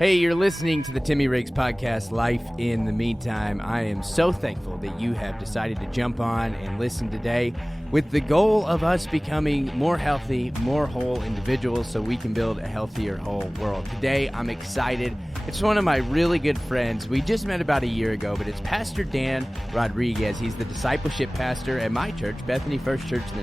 Hey, you're listening to the Timmy Riggs podcast, Life in the Meantime. I am so thankful that you have decided to jump on and listen today with the goal of us becoming more healthy, more whole individuals so we can build a healthier whole world. Today, I'm excited. It's one of my really good friends. We just met about a year ago, but it's Pastor Dan Rodriguez. He's the discipleship pastor at my church, Bethany First Church of the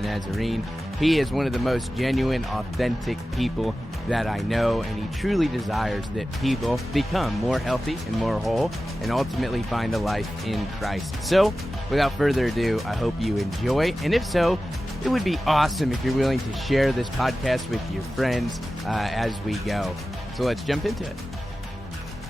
Nazarene. He is one of the most genuine, authentic people that I know, and he truly desires that people become more healthy and more whole and ultimately find a life in Christ. So, without further ado, I hope you enjoy, and if so, it would be awesome if you're willing to share this podcast with your friends as we go. So let's jump into it.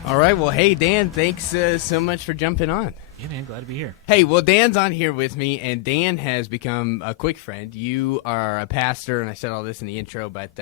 All right, well, hey, Dan, thanks so much for jumping on. Yeah, man, glad to be here. Hey, well, Dan's on here with me, and Dan has become a quick friend. You are a pastor, and I said all this in the intro, but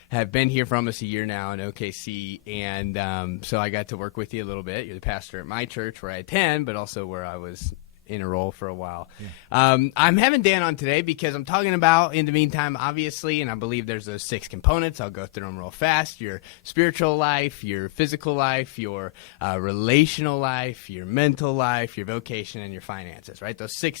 have been here for almost a year now in OKC, and so I got to work with you a little bit. You're the pastor at my church where I attend, but also where I was in a role for a while. Yeah. I'm having Dan on today because I'm talking about, in the meantime, obviously, and I believe there's those 6 components. I'll go through them real fast. Your spiritual life, your physical life, your relational life, your mental life, your vocation, and your finances, right? Those 6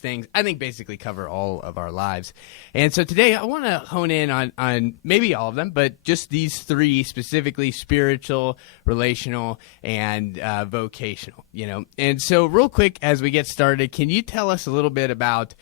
things, I think, basically cover all of our lives. And so today I want to hone in on maybe all of them, but just these 3 specifically: spiritual, relational, and vocational, you know? And so real quick, as we get started, can you tell us a little bit about,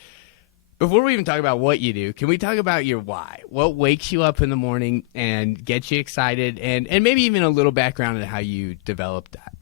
before we even talk about what you do, can we talk about your why? What wakes you up in the morning and gets you excited, and maybe even a little background on how you developed that?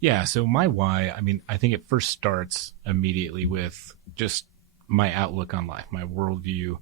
Yeah, so my why, I think it first starts immediately with just my outlook on life, my worldview.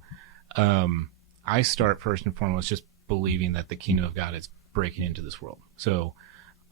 I start first and foremost just believing that the kingdom of God is breaking into this world. So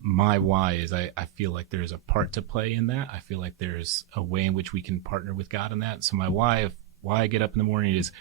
my why is I feel like there's a part to play in that. I feel like there's a way in which we can partner with God in that. So my why I get up in the morning is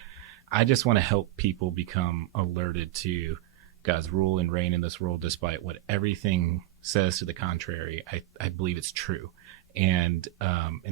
I just want to help people become alerted to God's rule and reign in this world, despite what everything says to the contrary. I believe it's true. And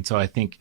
so I think,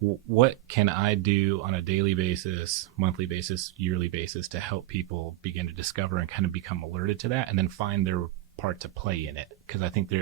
what can I do on a daily basis, monthly basis, yearly basis to help people begin to discover and kind of become alerted to that, and then find their part to play in it? Because I think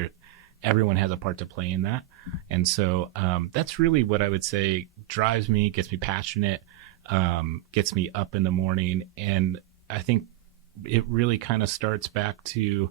everyone has a part to play in that. And so that's really what I would say drives me, gets me passionate, gets me up in the morning. And I think it really kind of starts back to,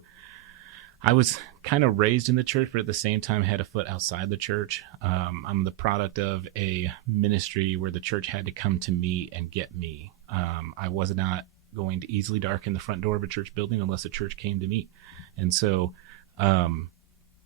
I was kind of raised in the church, but at the same time had a foot outside the church. I'm the product of a ministry where the church had to come to me and get me. I was not going to easily darken the front door of a church building unless a church came to me. And so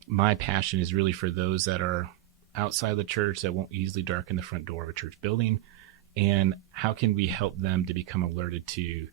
my passion is really for those that are outside the church that won't easily darken the front door of a church building. And how can we help them to become alerted to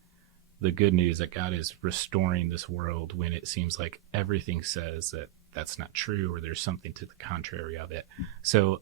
the good news that God is restoring this world when it seems like everything says that that's not true, or there's something to the contrary of it. So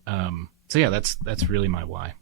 yeah, that's really my why.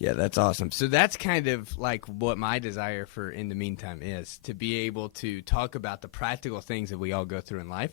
Yeah, that's awesome. So that's kind of like what my desire for In the Meantime is, to be able to talk about the practical things that we all go through in life,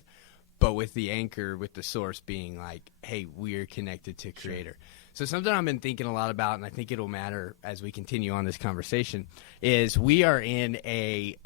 but with the anchor, with the source being like, hey, we're connected to Creator. Sure. So something I've been thinking a lot about, and I think it'll matter as we continue on this conversation, is we are in a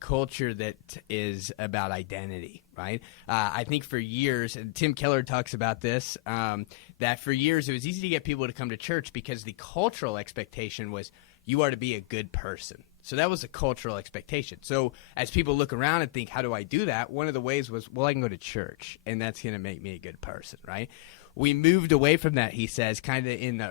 culture that is about identity, right? I think for years, and Tim Keller talks about this, that for years it was easy to get people to come to church because the cultural expectation was you are to be a good person. So that was a cultural expectation. So as people look around and think, how do I do that? One of the ways was, well, I can go to church, and that's going to make me a good person, right? We moved away from that, he says, kind of in the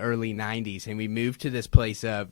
early 90s, and we moved to this place of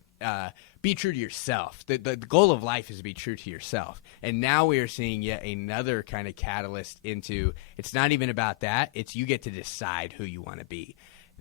be true to yourself. The goal of life is to be true to yourself. And now we are seeing yet another kind of catalyst into, it's not even about that, it's you get to decide who you want to be.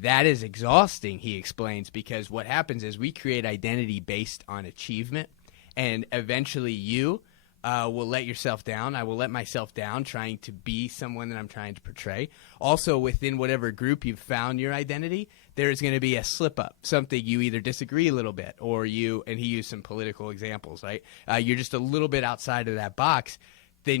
That is exhausting, he explains, because what happens is we create identity based on achievement, and eventually you will let yourself down. I will let myself down trying to be someone that I'm trying to portray. Also, within whatever group you've found your identity, there's going to be a slip-up, something you either disagree a little bit, or and he used some political examples, right? You're just a little bit outside of that box, then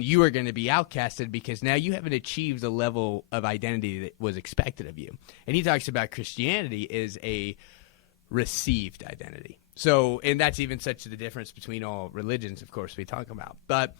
you are going to be outcasted because now you haven't achieved the level of identity that was expected of you. And he talks about Christianity is a received identity. So, and that's even such the difference between all religions, of course, we talk about. But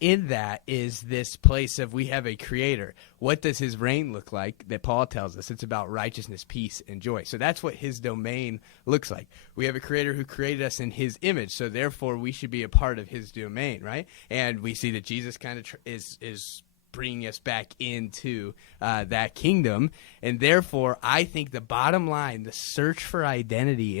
in that is this place of we have a creator. What does his reign look like that Paul tells us? It's about righteousness, peace, and joy. So that's what his domain looks like. We have a creator who created us in his image, so therefore we should be a part of his domain, right? And we see that Jesus kind of is bringing us back into that kingdom. And therefore, I think the bottom line, the search for identity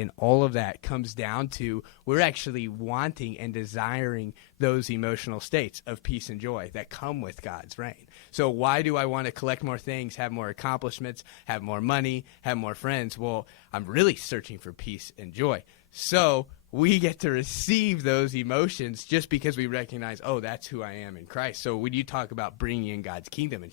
and all of that comes down to we're actually wanting and desiring those emotional states of peace and joy that come with God's reign. So why do I want to collect more things, have more accomplishments, have more money, have more friends? Well, I'm really searching for peace and joy. So we get to receive those emotions just because we recognize, oh, that's who I am in Christ. So when you talk about bringing in God's kingdom and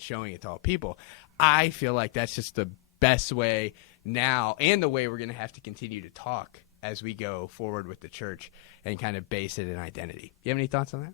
showing it to all people, I feel like that's just the best way now and the way we're going to have to continue to talk as we go forward with the church and kind of base it in identity. You have any thoughts on that?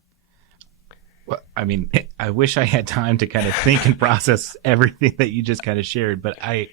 Well, I mean, I wish I had time to kind of think and process everything that you just kind of shared, but I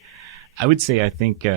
would say I think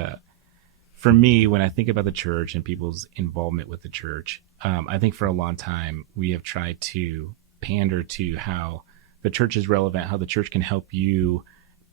for me, when I think about the church and people's involvement with the church, I think for a long time we have tried to pander to how the church is relevant, how the church can help you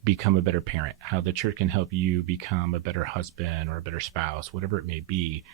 become a better parent, how the church can help you become a better husband or a better spouse, whatever it may be.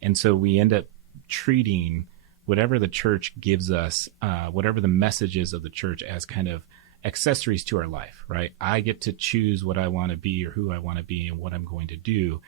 And so we end up treating whatever the church gives us, whatever the messages of the church, as kind of accessories to our life, right? I get to choose what I want to be or who I want to be and what I'm going to do.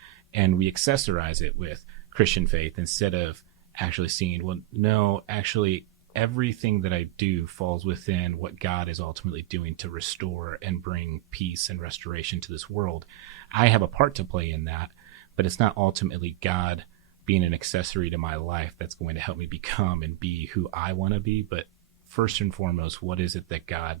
And we accessorize it with Christian faith instead of actually seeing, well, no, actually everything that I do falls within what God is ultimately doing to restore and bring peace and restoration to this world. I have a part to play in that, but it's not ultimately God being an accessory to my life that's going to help me become and be who I want to be. But first and foremost, what is it that God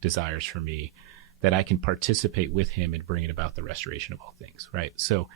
desires for me that I can participate with him in bringing about the restoration of all things, right? So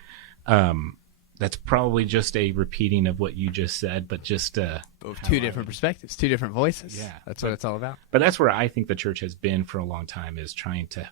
that's probably just a repeating of what you just said, but just two different perspectives, two different voices. Yeah, that's what it's all about. But that's where I think the church has been for a long time, is trying to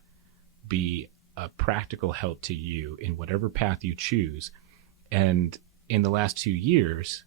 be a practical help to you in whatever path you choose. And in the last 2 years,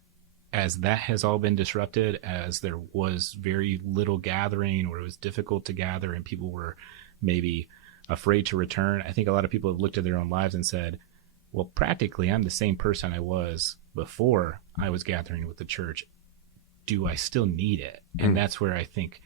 as that has all been disrupted, as there was very little gathering, or it was difficult to gather and people were maybe afraid to return, I think a lot of people have looked at their own lives and said, well, practically, I'm the same person I was before I was gathering with the church. Do I still need it? And that's where I think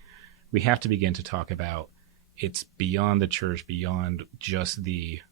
we have to begin to talk about it's beyond the church, beyond just the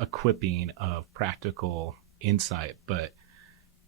equipping of practical insight, but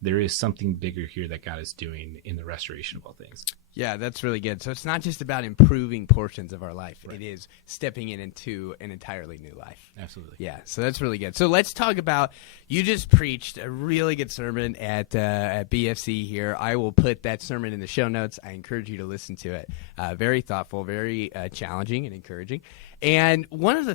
there is something bigger here that God is doing in the restoration of all things. Yeah, that's really good. So it's not just about improving portions of our life. Right. It is stepping into an entirely new life. Absolutely. Yeah, so that's really good. So let's talk about, you just preached a really good sermon at BFC here. I will put that sermon in the show notes. I encourage you to listen to it. Very thoughtful, very challenging and encouraging. And one of the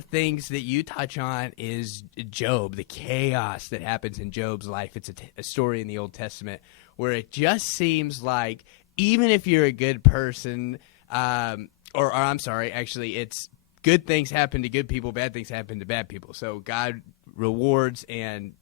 things that you touch on is Job, the chaos that happens in Job's life. It's a story in the Old Testament where it just seems like even if you're a good person, or I'm sorry, actually, it's good things happen to good people, bad things happen to bad people. So God rewards and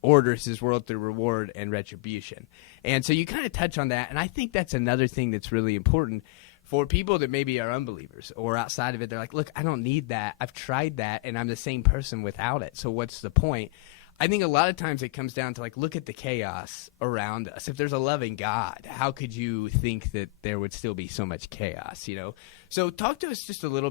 orders his world through reward and retribution. And so you kind of touch on that, and I think that's another thing that's really important for people that maybe are unbelievers or outside of it. They're like, look, I don't need that. I've tried that, and I'm the same person without it. So what's the point? I think a lot of times it comes down to, like, look at the chaos around us. If there's a loving God, how could you think that there would still be so much chaos, you know? So talk to us just a little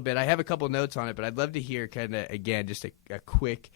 bit. I have a couple notes on it, but I'd love to hear kind of, again, just a quick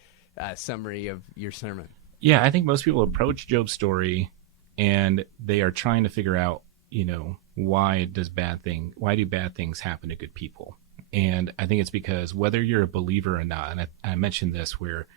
summary of your sermon. Yeah, I think most people approach Job's story and they are trying to figure out, you know, why do bad things happen to good people? And I think it's because whether you're a believer or not, and I mentioned this, where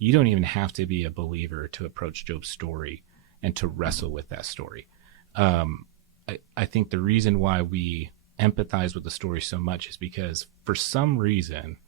you don't even have to be a believer to approach Job's story and to wrestle with that story. I think the reason why we empathize with the story so much is because for some reason,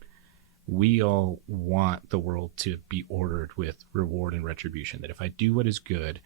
we all want the world to be ordered with reward and retribution, that if I do what is good,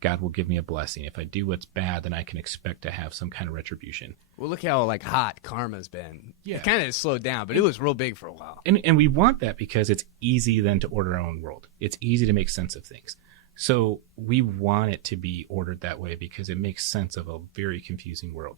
God will give me a blessing. If I do what's bad, then I can expect to have some kind of retribution. Well, look how hot karma's been. Yeah. It kind of slowed down, but it was real big for a while. And we want that because it's easy then to order our own world. It's easy to make sense of things. So we want it to be ordered that way because it makes sense of a very confusing world.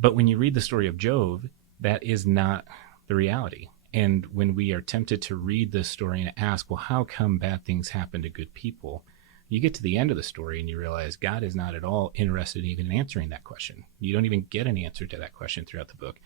But when you read the story of Job, that is not the reality. And when we are tempted to read this story and ask, well, how come bad things happen to good people? You get to the end of the story and you realize God is not at all interested even in answering that question. You don't even get an answer to that question throughout the book.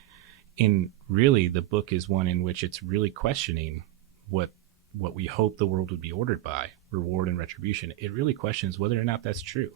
And really, the book is one in which it's really questioning what we hope the world would be ordered by, reward and retribution. It really questions whether or not that's true.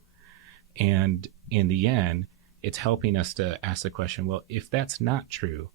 And in the end, it's helping us to ask the question, well, if that's not true,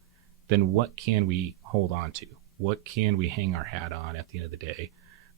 then what can we hold on to? What can we hang our hat on at the end of the day?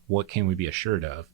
What can we be assured of?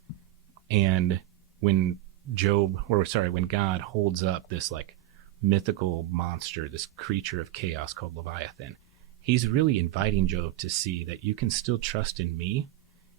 And when God holds up this like mythical monster, this creature of chaos called Leviathan, he's really inviting Job to see that you can still trust in me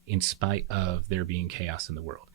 in spite of there being chaos in the world.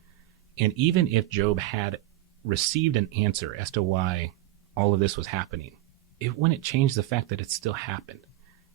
And even if Job had received an answer as to why all of this was happening, it wouldn't change the fact that it still happened.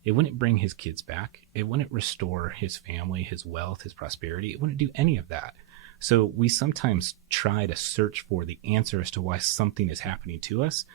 It wouldn't bring his kids back. It wouldn't restore his family, his wealth, his prosperity. It wouldn't do any of that. So we sometimes try to search for the answer as to why something is happening to us.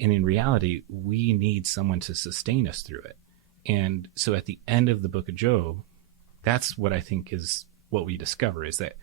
And in reality, we need someone to sustain us through it. And so at the end of the book of Job, that's what I think is what we discover, is that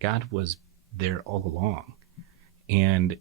God was there all along. And,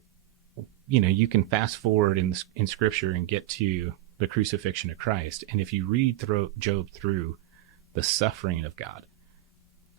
you know, you can fast forward in Scripture and get to the crucifixion of Christ. And if you read Job through the suffering of God,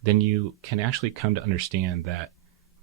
then you can actually come to understand that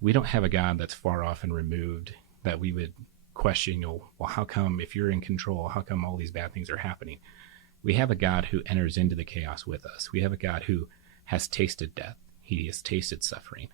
we don't have a God that's far off and removed, that we would question, well, how come, if you're in control, how come all these bad things are happening? We have a God who enters into the chaos with us. We have a God who has tasted death. He has tasted suffering.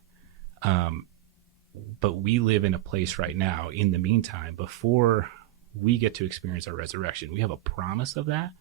But we live in a place right now, in the meantime, before we get to experience our resurrection. We have a promise of that.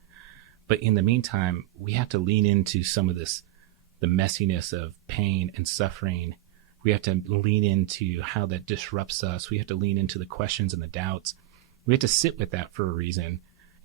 But in the meantime, we have to lean into some of this, the messiness of pain and suffering. We have to lean into how that disrupts us. We have to lean into the questions and the doubts. We have to sit with that for a reason.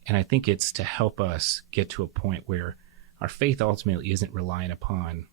And I think it's to help us get to a point where our faith ultimately isn't relying upon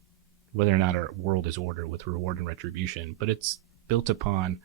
whether or not our world is ordered with reward and retribution, but it's built upon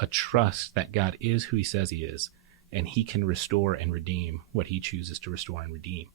a trust that God is who he says he is, and he can restore and redeem what he chooses to restore and redeem.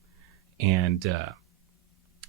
And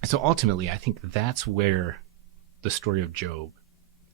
so ultimately, I think that's where the story of Job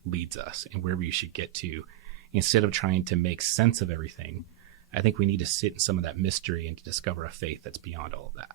leads us and where we should get to. Instead of trying to make sense of everything, I think we need to sit in some of that mystery and to discover a faith that's beyond all of that.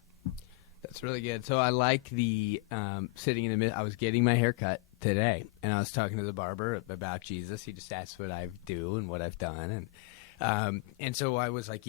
That's really good. So I like the sitting in the middle. I was getting my hair cut today, and I was talking to the barber about Jesus. He just asked what I do and what I've done. And so I was like,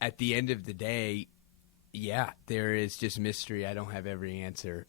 at the end of the day, yeah, there is just mystery. I don't have every answer.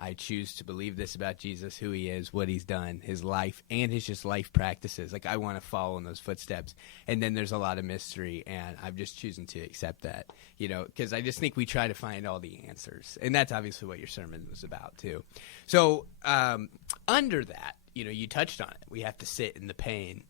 I choose to believe this about Jesus, who he is, what he's done, his life, and his just life practices. Like, I want to follow in those footsteps. And then there's a lot of mystery, and I'm just choosing to accept that, because I just think we try to find all the answers. And that's obviously what your sermon was about, too. So under that, you touched on it. We have to sit in the pain.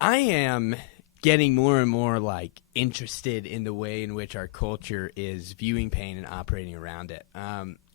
I am getting more and more interested in the way in which our culture is viewing pain and operating around it.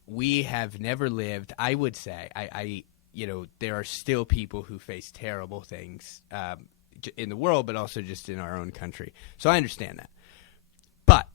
We have never lived, I would say, there are still people who face terrible things in the world, but also just in our own country. So I understand that. But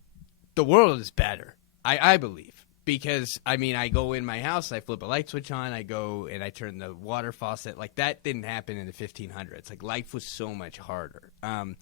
the world is better, I believe. Because, I go in my house, I flip a light switch on, I go and I turn the water faucet. That didn't happen in the 1500s. Life was so much harder. And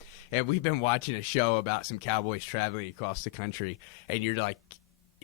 we've been watching a show about some cowboys traveling across the country, and you're like,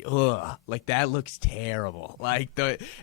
ugh, that looks terrible.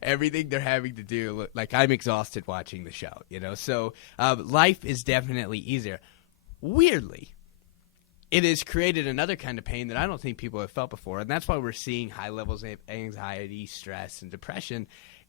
Everything they're having to do, I'm exhausted watching the show, So life is definitely easier. Weirdly, it has created another kind of pain that I don't think people have felt before, and that's why we're seeing high levels of anxiety, stress, and depression,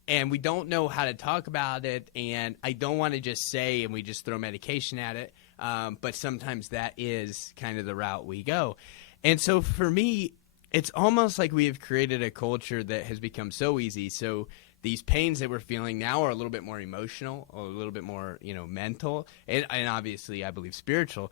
and we don't know how to talk about it, and I don't want to just say and we just throw medication at it, but sometimes that is kind of the route we go. And so for me, it's almost like we have created a culture that has become so easy, so these pains that we're feeling now are a little bit more emotional, or a little bit more, mental, and obviously I believe spiritual.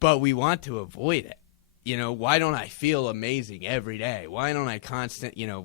But we want to avoid it. Why don't I feel amazing every day? Why don't I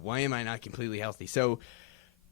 why am I not completely healthy? So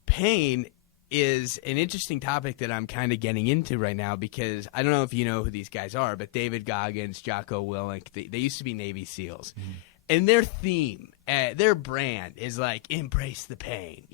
pain is an interesting topic that I'm kind of getting into right now, because I don't know if you know who these guys are, but David Goggins, Jocko Willink, they used to be Navy SEALs. Mm-hmm. And their theme, their brand is like, embrace the pain,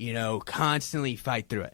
constantly fight through it.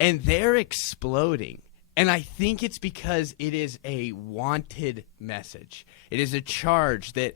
And they're exploding. And I think it's because it is a wanted message. It is a charge that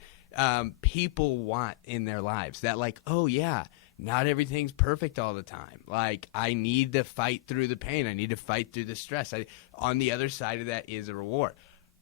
people want in their lives, that like, oh yeah, not everything's perfect all the time. Like, I need to fight through the pain. I need to fight through the stress. On the other side of that is a reward.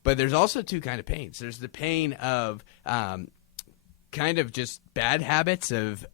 But there's also two kind of pains. There's the pain of kind of just bad habits of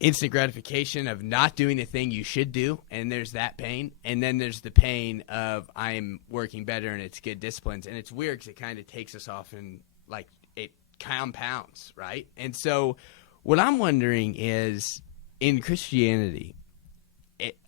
instant gratification, of not doing the thing you should do, and there's that pain. And then there's the pain of I'm working better and it's good disciplines. And it's weird because it kind of takes us off and like it compounds, right? And so what I'm wondering is, in Christianity,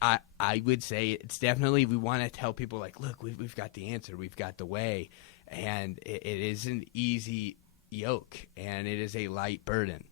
I would say it's definitely, we want to tell people like, look, we've got the answer, we've got the way, and it is an easy yoke, and it is a light burden.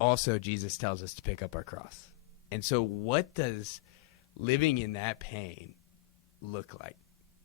Also, Jesus tells us to pick up our cross. And so what does living in that pain look like?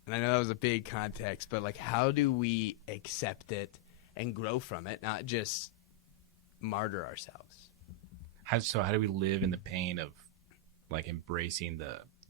And I know that was a big context, but like, how do we accept it and grow from it, not just martyr ourselves? How do we live in the pain of like embracing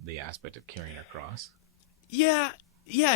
the aspect of carrying our cross? Yeah,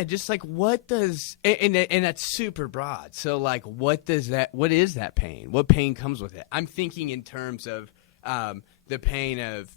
just like, what does, and that's super broad. So like, what is that pain? What pain comes with it? I'm thinking in terms of the pain of,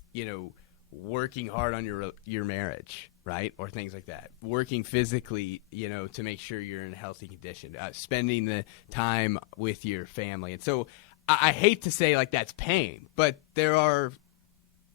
working hard on your marriage, right? Or things like that. Working physically, to make sure you're in a healthy condition, spending the time with your family. And so I hate to say like that's pain, but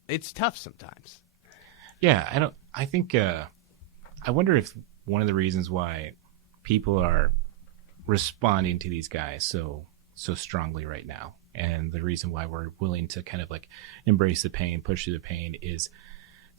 it's tough sometimes. Yeah, I wonder if one of the reasons why people are responding to these guys so strongly right now, and the reason why we're willing to kind of like embrace the pain, push through the pain, is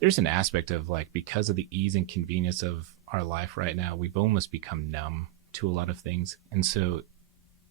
there's an aspect of like, because of the ease and convenience of our life right now, we've almost become numb to a lot of things. And so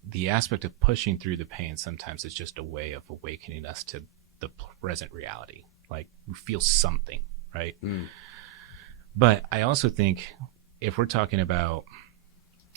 the aspect of pushing through the pain sometimes is just a way of awakening us to the present reality. Like, we feel something, right? Mm. But I also think if we're talking about,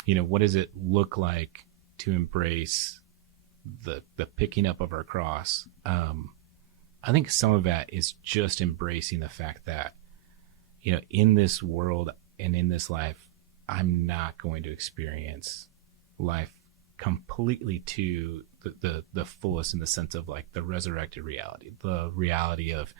what does it look like to embrace the picking up of our cross? I think some of that is just embracing the fact that, in this world and in this life, I'm not going to experience life completely to the fullest, in the sense of like the resurrected reality, the reality of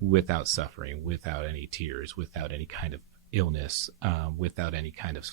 without suffering, without any tears, without any kind of illness, without any kind of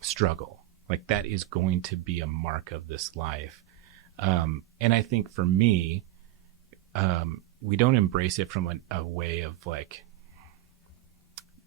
struggle. Like, that is going to be a mark of this life. And I think for me, we don't embrace it from a way of like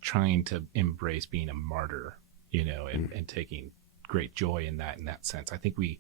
trying to embrace being a martyr, and taking great joy in that sense. I think we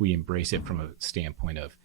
embrace it from a standpoint of,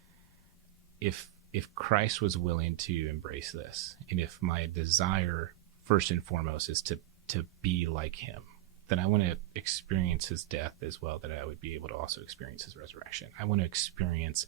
if Christ was willing to embrace this, and if my desire first and foremost is to be like him, then I want to experience his death as well, that I would be able to also experience his resurrection. I want to experience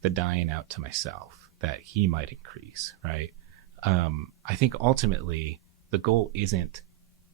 the dying out to myself, that he might increase, right? I think ultimately the goal isn't,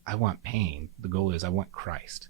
I want pain. The goal is, I want Christ.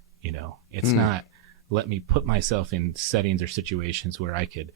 It's not, let me put myself in settings or situations where I could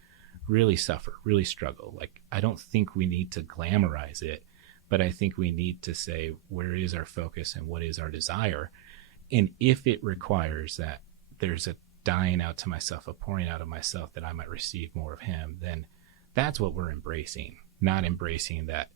really suffer, really struggle. Like, I don't think we need to glamorize it, but I think we need to say, where is our focus and what is our desire? And if it requires that there's a dying out to myself, a pouring out of myself, that I might receive more of him, then that's what we're embracing. Not embracing that,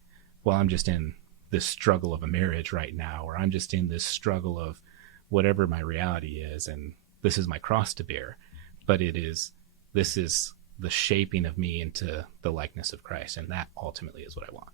well, I'm just in this struggle of a marriage right now, or I'm just in this struggle of whatever my reality is, and this is my cross to bear. But this is the shaping of me into the likeness of Christ, and that ultimately is what I want.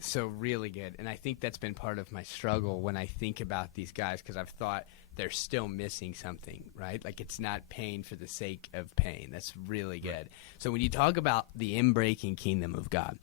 So really good. And I think that's been part of my struggle when I think about these guys, because I've thought they're still missing something, right? Like, it's not pain for the sake of pain. That's really good. So when you talk about the inbreaking kingdom of God,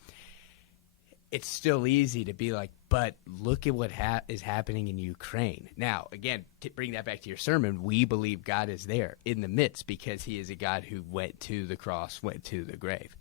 it's still easy to be like, but look at what is happening in Ukraine. Now, again, to bring that back to your sermon, we believe God is there in the midst, because he is a God who went to the cross, went to the grave.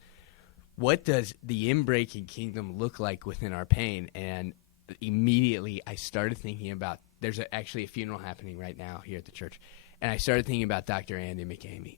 what does the Inbreaking Kingdom look like within our pain? And immediately I started thinking about, there's actually a funeral happening right now here at the church. And I started thinking about Dr. Andy McCamey,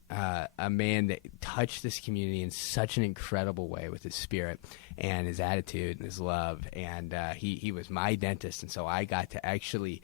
a man that touched this community in such an incredible way with his spirit and his attitude and his love. And he was my dentist, and so I got to actually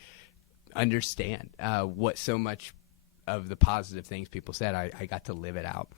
understand what so much of the positive things people said. I got to live it out.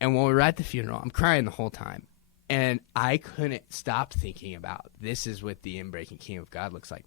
And when we were at the funeral, I'm crying the whole time. And I couldn't stop thinking about, this is what the Inbreaking Kingdom of God looks like.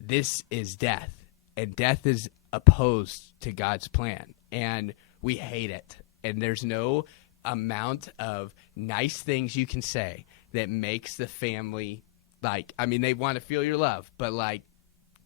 This is death, and death is opposed to God's plan, and we hate it. And there's no amount of nice things you can say that makes the family, like, I mean, they want to feel your love, but like,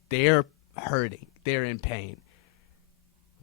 they're hurting, they're in pain.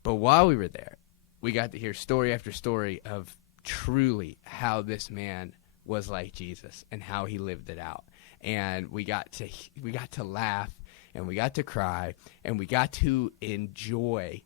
But while we were there, we got to hear story after story of truly how this man was like Jesus and how he lived it out. And we got to laugh, and we got to cry, and we got to enjoy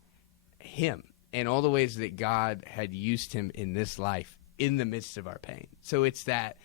him and all the ways that God had used him in this life in the midst of our pain. So it's that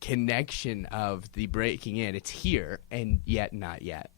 connection of the breaking in. It's here and yet not yet.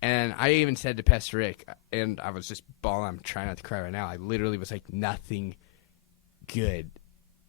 And I even said to Pastor Rick, and I was just bawling, I'm trying not to cry right now, I literally was like, nothing good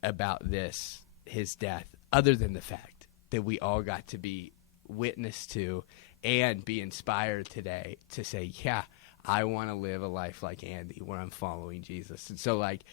about this, his death, other than the fact that we all got to be witness to and be inspired today to say, yeah, I want to live a life like Andy where I'm following Jesus. And so, like,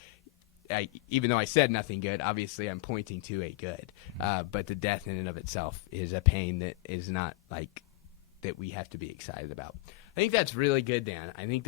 even though I said nothing good, obviously I'm pointing to a good. But the death in and of itself is a pain that is not like that we have to be excited about. I think that's really good, Dan. I think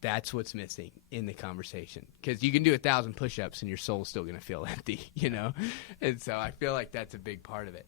that's what's missing in the conversation, because you can do 1,000 push-ups and your soul's still going to feel empty, you know? And so I feel like that's a big part of it.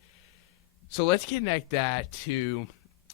So let's connect that to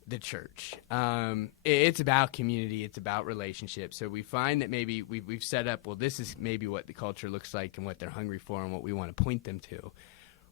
the church. It's about community. It's about relationships. So we find that maybe we've set up, well, this is maybe what the culture looks like and what they're hungry for and what we want to point them to.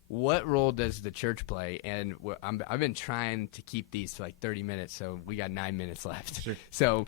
What role does the church play? And I've been trying to keep these to like 30 minutes, so we got 9 minutes left. Sure. So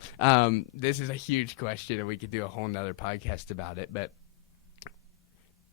this is a huge question, and we could do a whole nother podcast about it. But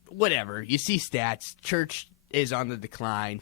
whatever. You see stats. Church is on the decline.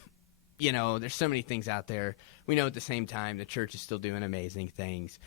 You know, there's so many things out there. We know at the same time the church is still doing amazing things.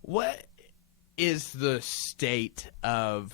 What is the state of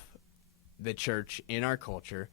the church in our culture,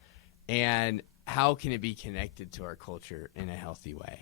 and how can it be connected to our culture in a healthy way?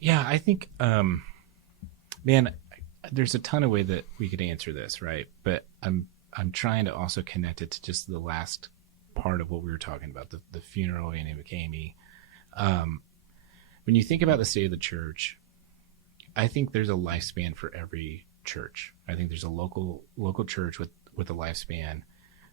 Yeah, I think, man, there's a ton of way that we could answer this, right? But I'm trying to also connect it to just the last part of what we were talking about, the funeral and Andy McCamey. When you think about the state of the church, I think there's a lifespan for every church. I think there's a local church with a lifespan.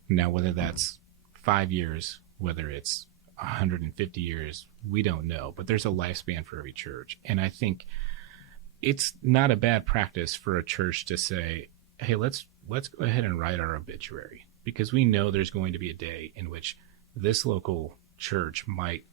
Now, whether that's 5 years, whether it's 150 years, we don't know, but there's a lifespan for every church. And I think it's not a bad practice for a church to say, hey, let's go ahead and write our obituary, because we know there's going to be a day in which this local church might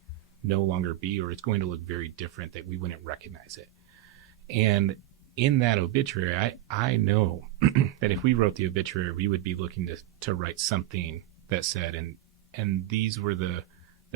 no longer be, or it's going to look very different, that we wouldn't recognize it. And in that obituary, I know that if we wrote the obituary, we would be looking to write something that said, and these were the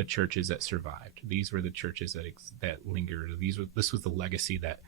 churches that survived. These were the churches that lingered. This was the legacy that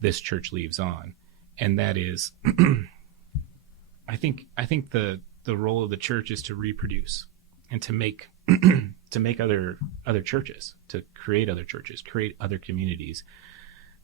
this church leaves on. And that is, I think the role of the church is to reproduce and to make other churches, to create other churches, create other communities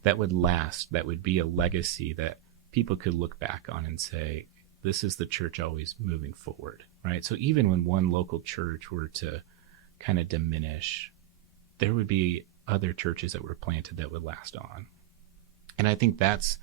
that would last, that would be a legacy that people could look back on and say, this is the church always moving forward, right? So even when one local church were to kind of diminish, there would be other churches that were planted that would last on. And I think that's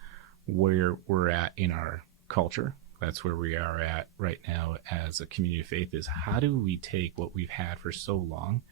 where we're at in our culture. That's where we are at right now as a community of faith, is how do we take what we've had for so long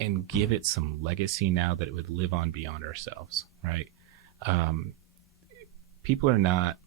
and give it some legacy now that it would live on beyond ourselves, right? People are not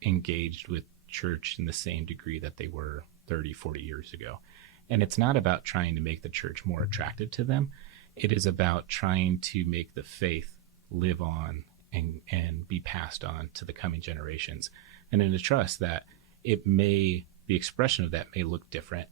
engaged with church in the same degree that they were 30, 40 years ago. And it's not about trying to make the church more attractive to them. It is about trying to make the faith live on and be passed on to the coming generations. And then to trust that the expression of that may look different,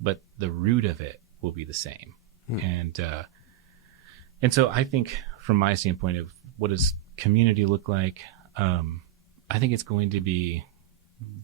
but the root of it will be the same. And so I think from my standpoint of what does community look like, I think it's going to be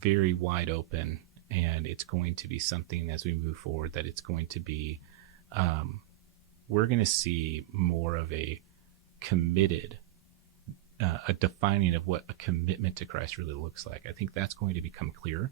very wide open, and it's going to be something as we move forward that it's going to be, we're going to see more of a committed, a defining of what a commitment to Christ really looks like. I think that's going to become clearer.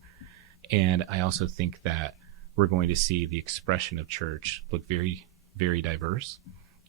And I also think that we're going to see the expression of church look very, very diverse.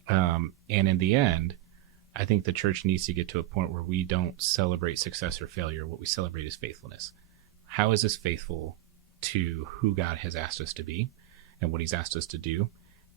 And in the end, I think the church needs to get to a point where we don't celebrate success or failure. What we celebrate is faithfulness. How is this faithful to who God has asked us to be and what he's asked us to do?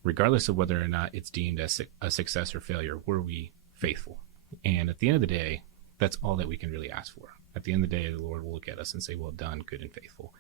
Regardless of whether or not it's deemed as a success or failure, were we faithful? And at the end of the day, that's all that we can really ask for. At the end of the day, the Lord will look at us and say, well done, good and faithful.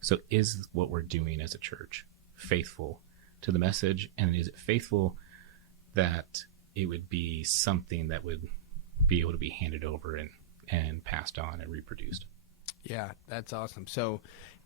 So is what we're doing as a church faithful to the message? And is it faithful that it would be something that would be able to be handed over and passed on and reproduced? Yeah, that's awesome. So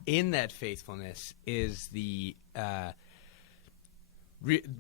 in that faithfulness is the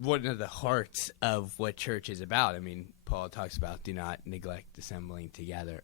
one of the hearts of what church is about. I mean, Paul talks about do not neglect assembling together.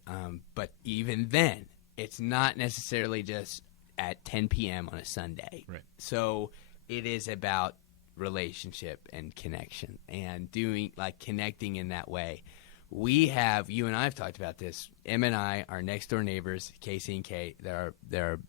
But even then, it's not necessarily just at 10 p.m. on a Sunday. Right. So it is about relationship and connection and doing like connecting in that way. We have, you and I have talked about this. Em and I, our next door neighbors, Casey and Kate, they're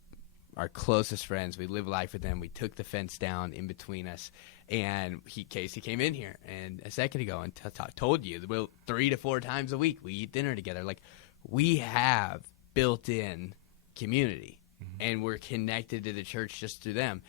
our closest friends. We live life with them. We took the fence down in between us, and Casey came in here and a second ago and told you that 3 to 4 times a week we eat dinner together. Like we have built-in community, and we're connected to the church just through them.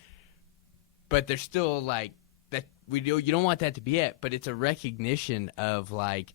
But there's still like that you don't want that to be it, but it's a recognition of like,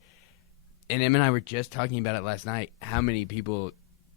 and Em and I were just talking about it last night, how many people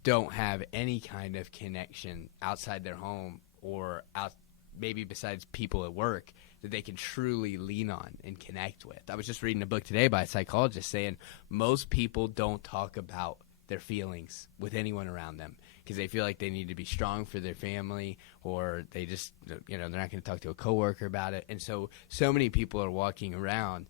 don't have any kind of connection outside their home or out maybe besides people at work that they can truly lean on and connect with. I was just reading a book today by a psychologist saying most people don't talk about their feelings with anyone around them because they feel like they need to be strong for their family, or they just, they're not going to talk to a coworker about it. And so many people are walking around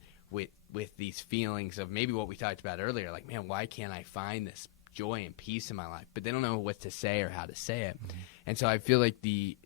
with these feelings of maybe what we talked about earlier, like, man, why can't I find this joy and peace in my life? But they don't know what to say or how to say it. Mm-hmm. And so I feel like the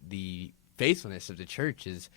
faithfulness of the church is,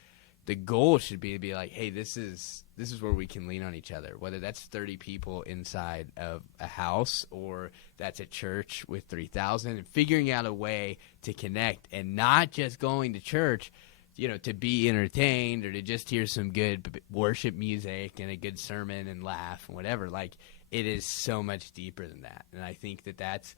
the goal should be to be like, hey, this is where we can lean on each other, whether that's 30 people inside of a house or that's a church with 3,000, and figuring out a way to connect and not just going to church, to be entertained or to just hear some good worship music and a good sermon and laugh and whatever. Like, it is so much deeper than that. And I think that's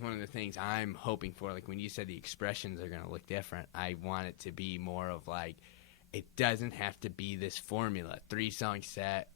one of the things I'm hoping for. Like when you said the expressions are going to look different, I want it to be more of like, it doesn't have to be this formula, 3-song set,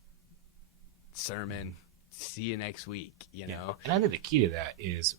sermon, see you next week, know? And I think the key to that is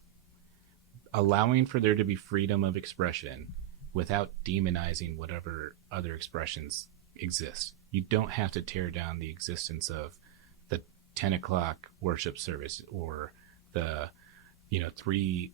allowing for there to be freedom of expression without demonizing whatever other expressions exist. You don't have to tear down the existence of the 10 o'clock worship service or the three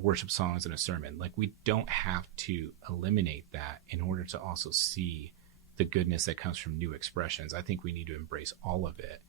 worship songs and a sermon. Like, we don't have to eliminate that in order to also see the goodness that comes from new expressions. I think we need to embrace all of it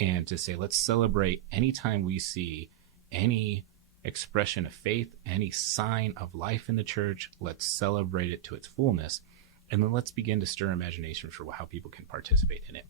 and to say, let's celebrate anytime we see any expression of faith, any sign of life in the church. Let's celebrate it to its fullness, and then let's begin to stir imagination for how people can participate in it.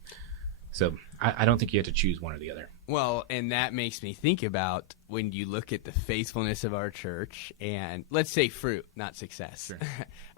So I don't think you have to choose one or the other. Well, and that makes me think about when you look at the faithfulness of our church, and let's say fruit, not success.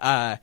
Sure.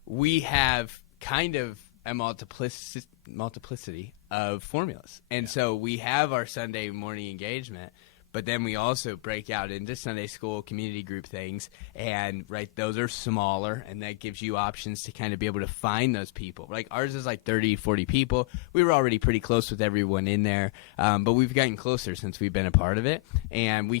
We have kind of a multiplicity of formulas. And so we have our Sunday morning engagement, but then we also break out into Sunday school community group things, and those are smaller, and that gives you options to kind of be able to find those people. Like ours is like 30, 40 people. We were already pretty close with everyone in there, but we've gotten closer since we've been a part of it, and we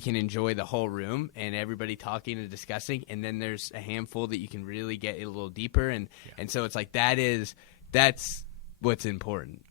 can enjoy the whole room and everybody talking and discussing, and then there's a handful that you can really get a little deeper, and so it's like that's what's important,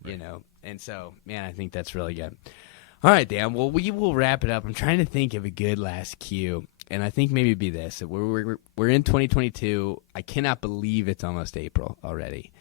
and so, man, I think that's really good. All right, Dan. Well, we will wrap it up. I'm trying to think of a good last cue. and I think maybe it'd be this. We're in 2022. I cannot believe it's almost April already.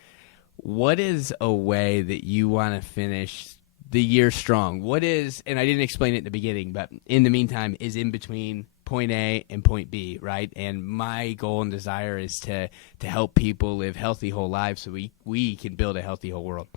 What is a way that you want to finish the year strong? What is, and I didn't explain it in the beginning, but in the meantime is in between point A and point B, right? And my goal and desire is to help people live healthy whole lives so we can build a healthy whole world.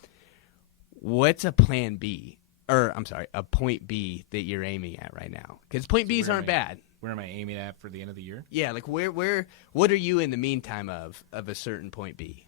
What's a plan B? Or, I'm sorry, a point B that you're aiming at right now? Because point Bs aren't bad. Where am I aiming at for the end of the year? Yeah, like what are you in the meantime of a certain point B?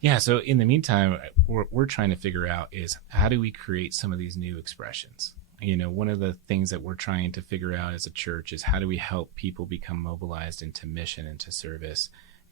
Yeah, so in the meantime, what we're trying to figure out is how do we create some of these new expressions? You know, one of the things that we're trying to figure out as a church is how do we help people become mobilized into mission, into service?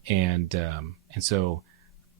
And so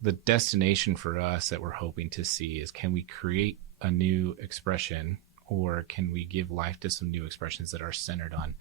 the destination for us that we're hoping to see is, can we create a new expression, or can we give life to some new expressions that are centered on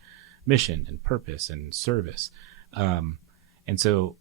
mission and purpose and service? And so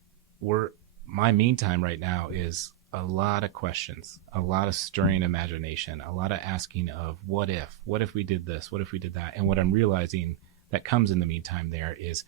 my meantime right now is a lot of questions, a lot of stirring imagination, a lot of asking of what if we did this, what if we did that? And what I'm realizing that comes in the meantime there is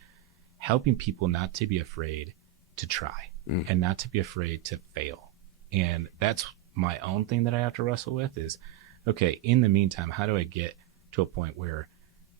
helping people not to be afraid to try and not to be afraid to fail. And that's my own thing that I have to wrestle with is, okay, in the meantime, how do I get to a point where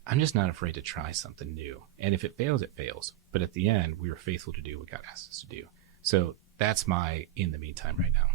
I'm just not afraid to try something new? And if it fails, it fails. But at the end, we were faithful to do what God asked us to do. So that's my in the meantime right now.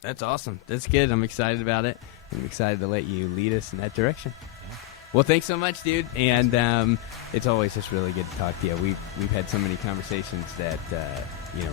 That's awesome. That's good. I'm excited about it. I'm excited to let you lead us in that direction. Yeah. Well, thanks so much, dude. And it's always just really good to talk to you. We've had so many conversations that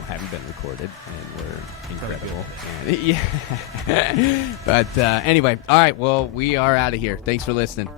haven't been recorded, and were incredible. And, yeah. But anyway, all right. Well, we are out of here. Thanks for listening.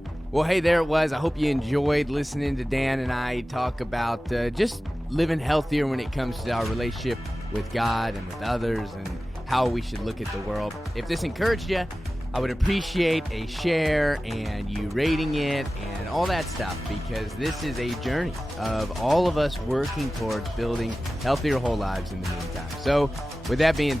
Well, hey, there it was. I hope you enjoyed listening to Dan and I talk about just living healthier when it comes to our relationship with God and with others, and how we should look at the world. If this encouraged you, I would appreciate a share and you rating it and all that stuff, because this is a journey of all of us working towards building healthier whole lives in the meantime. So with that being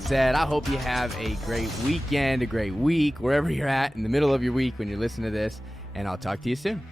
said, I hope you have a great weekend, a great week, wherever you're at in the middle of your week when you're listening to this, and I'll talk to you soon.